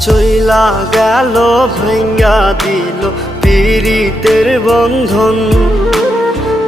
চইলা গেল ভাঙ্গা দিল পীড়িতের বন্ধন।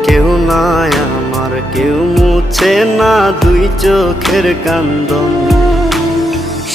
কেউ নাই আমার, কেউ মুছে না দুই চোখের কান্দন।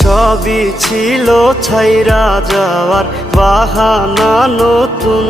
সবই ছিল ছাইরা যাওয়ার বাহানা নতুন।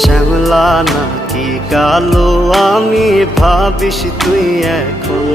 শ্যামলা নাকি কালো আমি ভাবিস তুই এখন।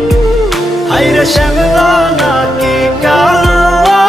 হায়রে শ্যামলা নাকি কালো